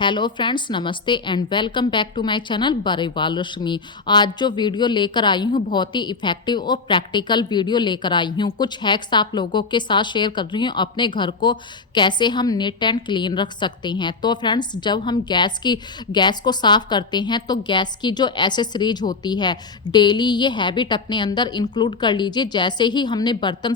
Hello friends, नमस्ते and welcome back to my channel Bariwal Rashmi. आज जो वीडियो लेकर आई हूँ बहुत ही इफेक्टिव और प्रैक्टिकल वीडियो लेकर आई हूँ। कुछ हैक्स आप लोगों के साथ शेयर कर रही हूँ अपने घर को कैसे हम नीट एंड क्लीन रख सकते हैं। तो फ्रेंड्स, जब हम गैस को साफ करते हैं तो गैस की जो एसेसरीज होती है, डेली ये हैबिट अपने अंदर इंक्लूड कर लीजिए। जैसे ही हमने बर्तन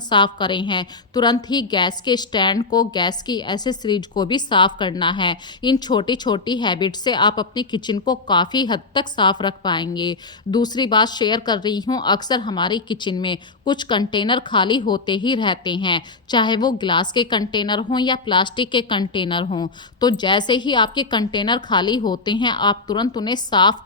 साफ करे हैं, तुरंत ही गैस के स्टैंड को, गैस की एसेसरीज को भी साफ करना है। इन छोटी छोटी हैबिट से आप अपनी किचन को काफ़ी हद तक साफ रख पाएंगे। दूसरी बात शेयर कर रही हूँ, अक्सर हमारी किचन में कुछ कंटेनर खाली होते ही रहते हैं, चाहे वो ग्लास के कंटेनर हों या प्लास्टिक के कंटेनर हों। तो जैसे ही आपके कंटेनर खाली होते हैं, आप तुरंत उन्हें साफ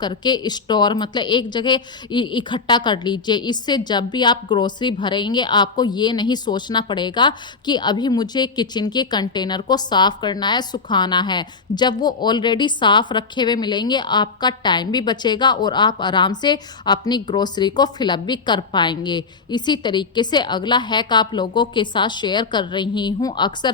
करके स्टोर मतलब एक जगह इकट्ठा कर लीजिए। इससे जब भी आप ग्रोसरी भरेंगे, आपको ये नहीं सोचना पड़ेगा कि अभी मुझे किचन के कंटेनर को साफ करना है, सुखाना है। जब वो ऑलरेडी साफ रखे हुए मिलेंगे, आपका टाइम भी बचेगा और आप आराम से अपनी ग्रोसरी को फिलअप भी कर पाएंगे। इसी तरीके से अगला हैक आप लोगों के साथ शेयर कर रही हूँ। अक्सर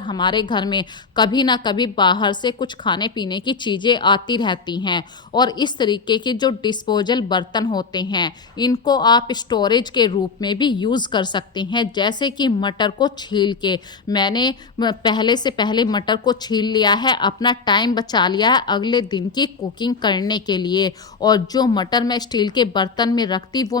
हमारे घर में कभी ना कभी बाहर से कुछ खाने पीने की चीज़ें आती रहती हैं, और इस तरीके के जो डिस्पोजल बर्तन होते हैं, इनको आप स्टोरेज के रूप में भी यूज़ कर सकते हैं। जैसे कि मटर को छील के, मैंने पहले मटर को छील लिया है, अपना टाइम बचा लिया है अगले दिन की कुकिंग करने के लिए। और जो मटर मैं स्टील के बर्तन में रखती, वो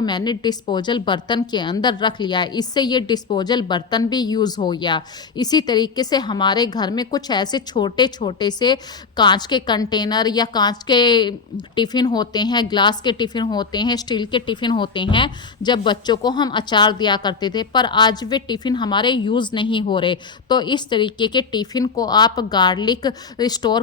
मैंने डिस्पोजल बर्तन के अंदर रख लिया है। इससे ये डिस्पोजल बर्तन भी यूज़ हो गया। इसी तरीके से हमारे घर में कुछ ऐसे छोटे छोटे से कांच के कंटेनर या कांच के टिफ़िन होते हैं, ग्लास के टिफ़िन होते हैं, स्टील के टिफ़िन होते हैं। जब बच्चों को हम अचार दिया करते थे, पर आज वे टिफ़िन हमारे यूज़ नहीं हो रहे। तो इस तरीके के टिफ़िन को आप गार्लिक स्टोर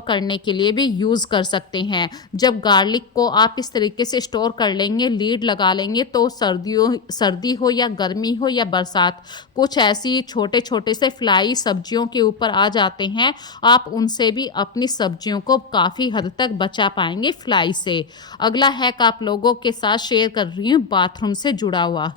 करने के लिए भी यूज़ कर सकते हैं। जब गार्लिक को आप इस तरीके से स्टोर कर लेंगे, लीड लगा लेंगे, तो सर्दी हो या गर्मी हो या बरसात, कुछ ऐसी छोटे छोटे से फ्लाई सब्जियों के ऊपर आ जाते हैं, आप उनसे भी अपनी सब्जियों को काफ़ी हद तक बचा पाएंगे फ्लाई से। अगला हैक आप लोगों के साथ शेयर कर रही हूँ बाथरूम से जुड़ा हुआ।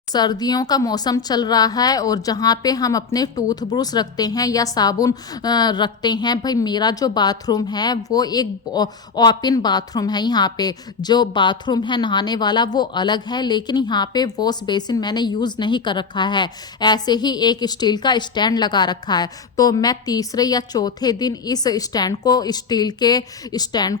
सर्दियों का मौसम चल रहा है और जहाँ पे हम अपने टूथब्रश रखते हैं या साबुन रखते हैं, भाई मेरा जो बाथरूम है वो एक ओपन बाथरूम है। यहाँ पे जो बाथरूम है नहाने वाला वो अलग है, लेकिन यहाँ पे वॉश बेसिन मैंने यूज़ नहीं कर रखा है। ऐसे ही एक स्टील का स्टैंड लगा रखा है, तो मैं तीसरे या चौथे दिन इस स्टील के स्टैंड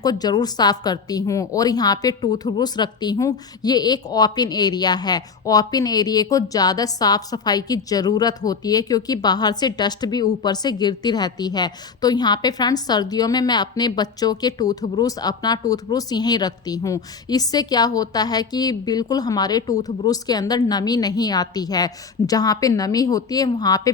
को ज़रूर साफ़ करती हूँ। और यहाँ पे टूथब्रश रखती हूँ। ये एक ओपन एरिया है। ओपन एरिया को ज़्यादा साफ सफाई की ज़रूरत होती है, क्योंकि बाहर से डस्ट भी ऊपर से गिरती रहती है। तो यहाँ पे फ्रेंड्स, सर्दियों में मैं अपने बच्चों के टूथब्रश, अपना टूथब्रश यहीं रखती हूँ। इससे क्या होता है कि बिल्कुल हमारे टूथब्रश के अंदर नमी नहीं आती है। जहाँ पे नमी होती है वहाँ पे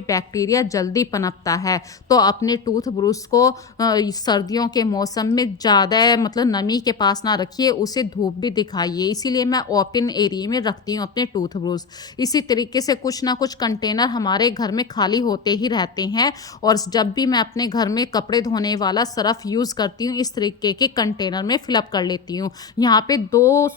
बैक्टीरिया जल्दी पनपता है। तो अपने टूथब्रश को सर्दियों के मौसम में ज़्यादा मतलब नमी के पास ना रखिए, उसे धूप भी दिखाइए। इसीलिए मैं ओपन एरिया में रखती हूँ अपने टूथब्रश। इसी तरीके से कुछ ना कुछ कंटेनर हमारे घर में खाली होते ही रहते हैं, और जब भी मैं अपने घर में कपड़े धोने वाला सरफ यूज़ करती हूँ, इस तरीके के कंटेनर में फिलअप कर लेती हूँ। यहाँ पे दो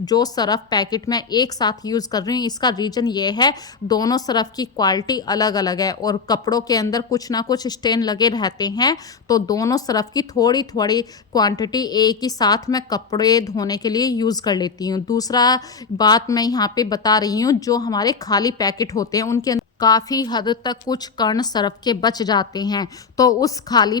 जो सरफ पैकेट मैं एक साथ यूज़ कर रही हूँ, इसका रीज़न ये है, दोनों सरफ की क्वालिटी अलग अलग है और कपड़ों के अंदर कुछ ना कुछ स्टेन लगे रहते हैं। तो दोनों सरफ की थोड़ी थोड़ी क्वांटिटी एक ही साथ मैं कपड़े धोने के लिए यूज़ कर लेती हूँ। दूसरा बात मैं यहाँ पे बता रही हूँ, जो हमारे खाली पैकेट होते हैं उनके अंदर काफ़ी हद तक कुछ कण सरफ के बच जाते हैं। तो उस खाली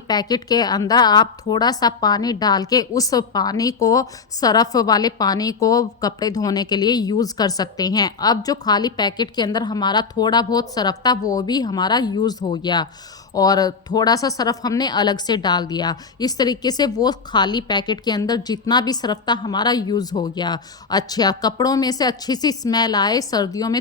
पैकेट के अंदर आप थोड़ा सा पानी डाल के उस पानी को, सरफ वाले पानी को कपड़े धोने के लिए यूज़ कर सकते हैं। अब जो खाली पैकेट के अंदर हमारा थोड़ा बहुत सरफ था, वो भी हमारा यूज़ हो गया और थोड़ा सा सरफ हमने अलग से डाल दिया। इस तरीके से वो खाली पैकेट के अंदर जितना भी सरफ था हमारा यूज़ हो गया। अच्छा, कपड़ों में से अच्छी सी स्मेल आए, सर्दियों में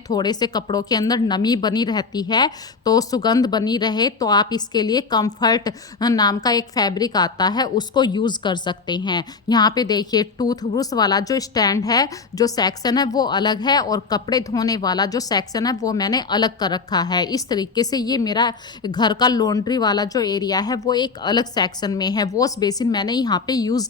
थोड़े से कपड़ों के अंदर नमी बनी रहती है, तो सुगंध बनी रहे, तो आप इसके लिए कंफर्ट नाम का एक फैब्रिक आता है, उसको यूज़ कर सकते हैं। यहाँ पे देखिए, टूथब्रश वाला जो स्टैंड है, जो सेक्शन है वो अलग है, और कपड़े धोने वाला जो सेक्शन है वो मैंने अलग कर रखा है। इस तरीके से ये मेरा घर का लॉन्ड्री वाला जो एरिया है वो एक अलग सेक्शन में है। वॉश बेसिन मैंने यहाँ पे यूज़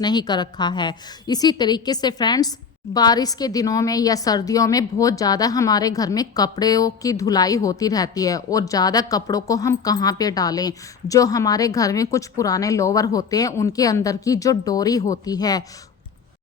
नहीं कर रखा है। इसी तरीके से फ्रेंड्स, बारिश के दिनों में या सर्दियों में बहुत ज़्यादा हमारे घर में कपड़ों की धुलाई होती रहती है और ज़्यादा कपड़ों को हम कहाँ पे डालें। जो हमारे घर में कुछ पुराने लोवर होते हैं उनके अंदर की जो डोरी होती है,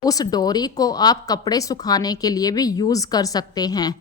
उस डोरी को आप कपड़े सुखाने के लिए भी यूज़ कर सकते हैं।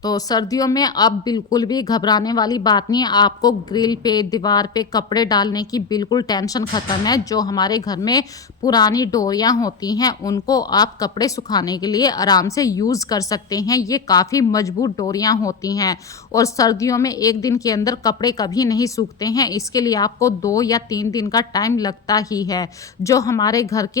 तो सर्दियों में अब बिल्कुल भी घबराने वाली बात नहीं है। आपको ग्रिल पे, दीवार पे कपड़े डालने की बिल्कुल टेंशन ख़त्म है। जो हमारे घर में पुरानी डोरियाँ होती हैं, उनको आप कपड़े सुखाने के लिए आराम से यूज़ कर सकते हैं। ये काफ़ी मजबूत डोरियाँ होती हैं और सर्दियों में 1 दिन के अंदर कपड़े कभी नहीं सूखते हैं। इसके लिए आपको 2 या 3 दिन का टाइम लगता ही है। जो हमारे घर के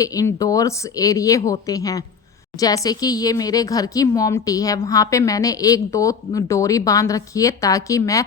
इंडोर्स एरिये होते हैं, जैसे कि ये मेरे घर की मोम टी है, वहाँ पे मैंने 1-2 डोरी बांध रखी है ताकि मैं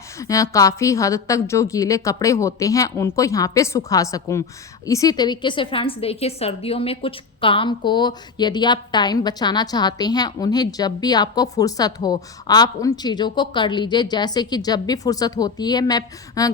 काफ़ी हद तक जो गीले कपड़े होते हैं उनको यहाँ पे सुखा सकूँ। इसी तरीके से फ्रेंड्स देखिए, सर्दियों में कुछ काम को यदि आप टाइम बचाना चाहते हैं, उन्हें जब भी आपको फुर्सत हो आप उन चीज़ों को कर लीजिए। जैसे कि जब भी फुर्सत होती है मैं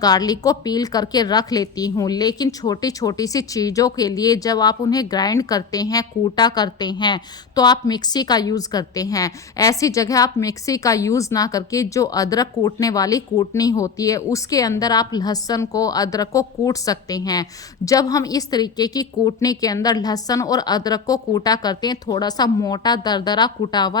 गार्लिक को पील करके रख लेती हूँ, लेकिन छोटी छोटी सी चीज़ों के लिए जब आप उन्हें ग्राइंड करते हैं, कूटा करते हैं, तो आप मिक्सी का यूज़ करते हैं। ऐसी जगह आप मिक्सी का यूज़ ना करके जो अदरक कूटने वाली कूटनी होती है, उसके अंदर आप लहसुन को, अदरक को कूट सकते हैं। जब हम इस तरीके की कूटने के अंदर लहसुन और अदरक को कूटा करते हैं, थोड़ा सा मोटा दरदरा कूटा हुआ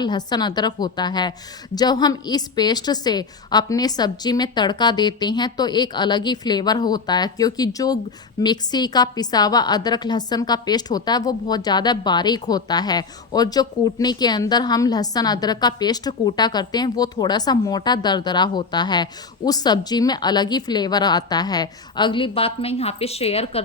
लहसुन अदरक होता है। जब हम इस पेस्ट से अपने सब्जी में तड़का देते हैं तो एक अलग ही फ्लेवर होता है, क्योंकि जो मिक्सी का पिसा हुआ अदरक लहसुन का पेस्ट होता है वो बहुत ज़्यादा बारीक होता है और जो कूटने के अंदर हम लहसुन अदरक का पेस्ट कूटा करते हैं वो थोड़ा सा मोटा दरदरा होता है। उस सब्जी में अलग ही फ्लेवर आता है। अगली बात मैं यहाँ पे शेयर कर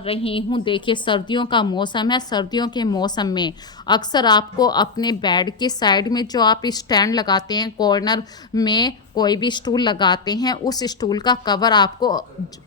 रही हूँ, देखिए सर्दियों का मौसम है। सर्दियों के मौसम में अक्सर आपको अपने बेड के साइड में जो आप स्टैंड लगाते हैं, कॉर्नर में कोई भी स्टूल लगाते हैं, उस स्टूल का कवर आपको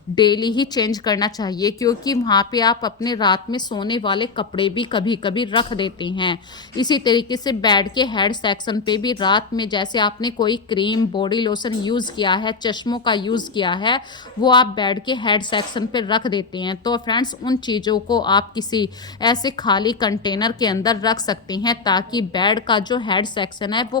डेली ही चेंज करना चाहिए, क्योंकि वहाँ पे आप अपने रात में सोने वाले कपड़े भी कभी कभी रख देते हैं। इसी तरीके से बेड के हेड सेक्शन पे भी रात में जैसे आपने कोई क्रीम, बॉडी लोशन यूज़ किया है, चश्मों का यूज़ किया है, वो आप बेड के हेड सेक्शन पे रख देते हैं। तो फ्रेंड्स उन चीज़ों को आप किसी ऐसे खाली कंटेनर के अंदर रख सकते हैं ताकि बेड का जो हेड सेक्शन है वो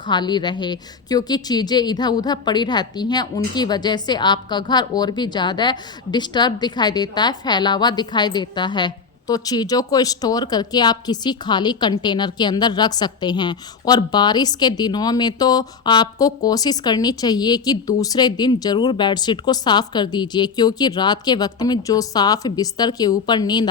खाली रहे, क्योंकि चीज़ें इधर उधर पड़ी रहती हैं, उनकी वजह से आपका घर और भी ज़्यादा डिस्टर्ब दिखाई देता है, फैला हुआ दिखाई देता है। तो चीज़ों को स्टोर करके आप किसी खाली कंटेनर के अंदर रख सकते हैं। और बारिश के दिनों में तो आपको कोशिश करनी चाहिए कि दूसरे दिन ज़रूर बेडशीट को साफ़ कर दीजिए, क्योंकि रात के वक्त में जो साफ़ बिस्तर के ऊपर नींद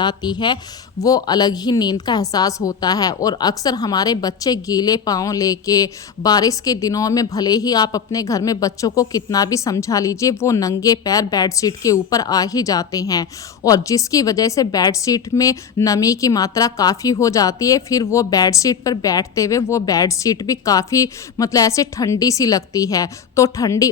आती है वो अलग ही नींद का एहसास होता है। और अक्सर हमारे बच्चे गीले पाँव लेके बारिश के दिनों में, भले ही आप अपने घर में बच्चों को कितना भी समझा लीजिए, वो नंगे पैर बेडशीट के ऊपर आ ही जाते हैं और जिसकी वजह से बेडशीट में नमी की मात्रा काफ़ी हो जाती है। फिर वो बेडशीट पर बैठते हुए वो बेडशीट भी काफ़ी मतलब ऐसे ठंडी सी लगती है, तो ठंडी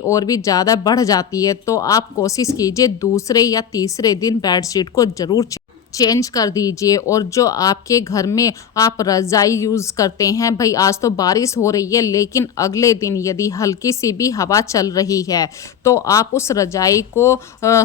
और भी ज़्यादा बढ़ जाती है। तो आप कोशिश कीजिए दूसरे या तीसरे दिन बेडशीट को ज़रूर चेंज कर दीजिए। और जो आपके घर में आप रज़ाई यूज़ करते हैं, भाई आज तो बारिश हो रही है लेकिन अगले दिन यदि हल्की सी भी हवा चल रही है तो आप उस रज़ाई को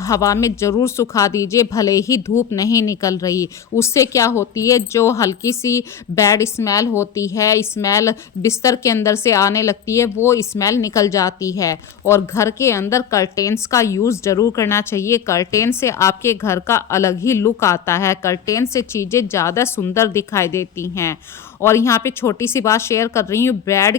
हवा में ज़रूर सुखा दीजिए, भले ही धूप नहीं निकल रही। उससे क्या होती है, जो हल्की सी बैड स्मेल होती है, स्मेल बिस्तर के अंदर से आने लगती है, वो स्मेल निकल जाती है। और घर के अंदर कर्टेन्स का यूज़ ज़रूर करना चाहिए। कर्टेन से आपके घर का अलग ही लुक आता है, कर्टेन से चीज़ें ज़्यादा सुंदर दिखाई देती हैं। और यहाँ पे छोटी सी बात शेयर कर रही हूँ, बेड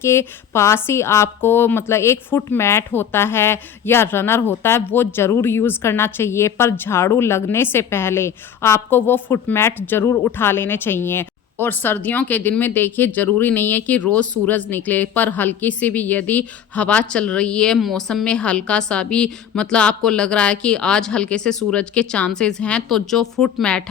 के पास ही आपको मतलब एक फुट मैट होता है या रनर होता है, वो ज़रूर यूज़ करना चाहिए। पर झाड़ू लगने से पहले आपको वो फुट मैट ज़रूर उठा लेने चाहिए। और सर्दियों के दिन में देखिए, ज़रूरी नहीं है कि रोज़ सूरज निकले, पर हल्की सी भी यदि हवा चल रही है, मौसम में हल्का सा भी मतलब आपको लग रहा है कि आज हल्के से सूरज के चांसेस हैं, तो जो फुट मैट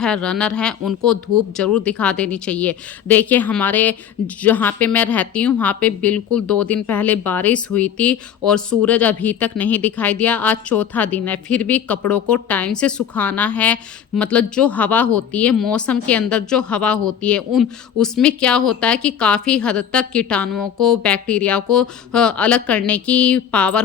है, रनर है, उनको धूप ज़रूर दिखा देनी चाहिए। देखिए हमारे जहाँ पे मैं रहती हूँ वहाँ पे बिल्कुल 2 दिन पहले बारिश हुई थी और सूरज अभी तक नहीं दिखाई दिया। आज चौथा दिन है, फिर भी कपड़ों को टाइम से सुखाना है। मतलब जो हवा होती है, मौसम के अंदर जो हवा होती है, बूंद, उसमें क्या होता है कि काफ़ी हद तक कीटाणुओं को, बैक्टीरिया को अलग करने की पावर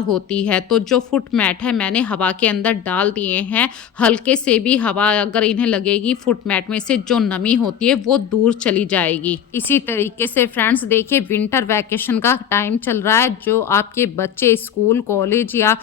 होती है। तो जो फुट मैट है मैंने हवा के अंदर डाल दिए हैं। हल्के से भी हवा अगर इन्हें लगेगी, फुट मैट में से जो नमी होती है वो दूर चली जाएगी। इसी तरीके से फ्रेंड्स देखिए, विंटर वैकेशन का टाइम चल रहा है। जो आपके बच्चे स्कूल, कॉलेज या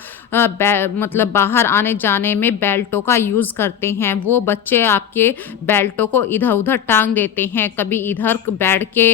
मतलब बाहर आने जाने में बेल्टों का यूज़ करते हैं, वो बच्चे आपके बेल्टों को इधर उधर टांग देते हैं। कभी इधर बेड के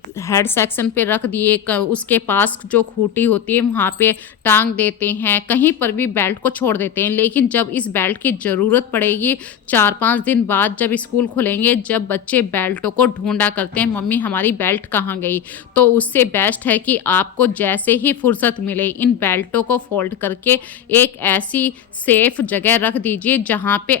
हेड सेक्शन पे रख दिए, उसके पास जो खूंटी होती है वहाँ पे टांग देते हैं, कहीं पर भी बेल्ट को छोड़ देते हैं। लेकिन जब इस बेल्ट की ज़रूरत पड़ेगी 4-5 दिन बाद, जब स्कूल खुलेंगे, जब बच्चे बेल्टों को ढूंढा करते हैं, मम्मी हमारी बेल्ट कहाँ गई, तो उससे बेस्ट है कि आपको जैसे ही फुर्सत मिले इन बेल्टों को फोल्ड करके एक ऐसी सेफ जगह रख दीजिए जहाँ पे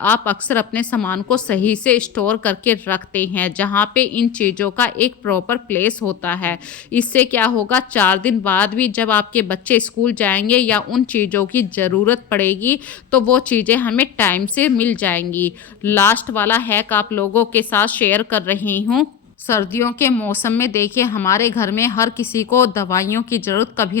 आप अक्सर अपने सामान को सही से स्टोर करके रखते हैं, जहाँ पे इन चीज़ों का एक प्रॉपर प्लेस होता है। इससे क्या होगा, 4 दिन बाद भी जब आपके बच्चे स्कूल जाएंगे या उन चीज़ों की ज़रूरत पड़ेगी तो वो चीज़ें हमें टाइम से मिल जाएंगी। लास्ट वाला हैक आप लोगों के साथ शेयर कर रही हूँ। सर्दियों के मौसम में देखिए, हमारे घर में हर किसी को दवाइयों की ज़रूरत कभी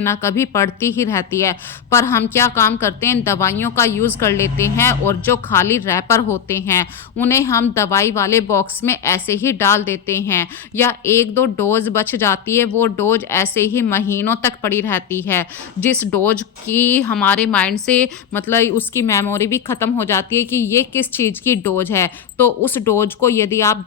ना कभी पड़ती ही रहती है। पर हम क्या काम करते हैं, दवाइयों का यूज़ कर लेते हैं और जो खाली रैपर होते हैं उन्हें हम दवाई वाले बॉक्स में ऐसे ही डाल देते हैं, या 1-2 डोज बच जाती है, वो डोज ऐसे ही महीनों तक पड़ी रहती है। जिस डोज की हमारे माइंड से मतलब उसकी मेमोरी भी ख़त्म हो जाती है कि ये किस चीज़ की डोज है, तो उस डोज को यदि आप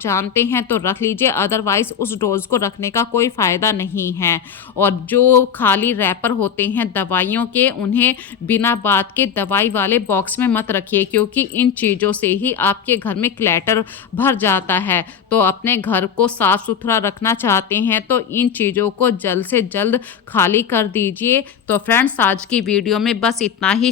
जानते हैं तो रख लीजिए, अदरवाइज़ उस डोज को रखने का कोई फ़ायदा नहीं है। और जो खाली रैपर होते हैं दवाइयों के, उन्हें बिना बात के दवाई वाले बॉक्स में मत रखिए, क्योंकि इन चीज़ों से ही आपके घर में क्लटर भर जाता है। तो अपने घर को साफ़ सुथरा रखना चाहते हैं तो इन चीज़ों को जल्द से जल्द खाली कर दीजिए। तो फ्रेंड्स, आज की वीडियो में बस इतना ही,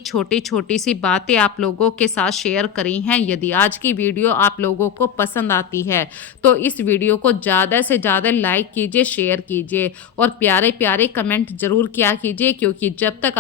छोटी-छोटी सी बातें आप लोगों के साथ शेयर करी हैं। यदि आज की वीडियो आप लोगों को पसंद आती है तो इस वीडियो को ज़्यादा से ज़्यादा लाइक कीजिए, शेयर कीजिए और प्यारे-प्यारे कमेंट ज़रूर किया कीजिए, क्योंकि जब तक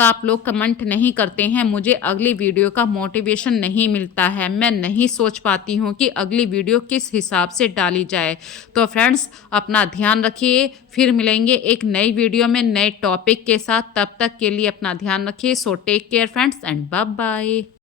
आप लोग कमेंट नहीं करते हैं, मुझे अगली वीडियो का मोटिवेशन नहीं मिलता है। मैं नहीं सोच पाती हूँ कि अगली वीडियो किस हिसाब से डाली जाए। तो फ्रेंड्स, अपना ध्यान रखिए, फिर मिलेंगे एक नई वीडियो में नए टॉपिक के साथ। तब तक के लिए अपना ध्यान रखिए। So take care friends and bye bye.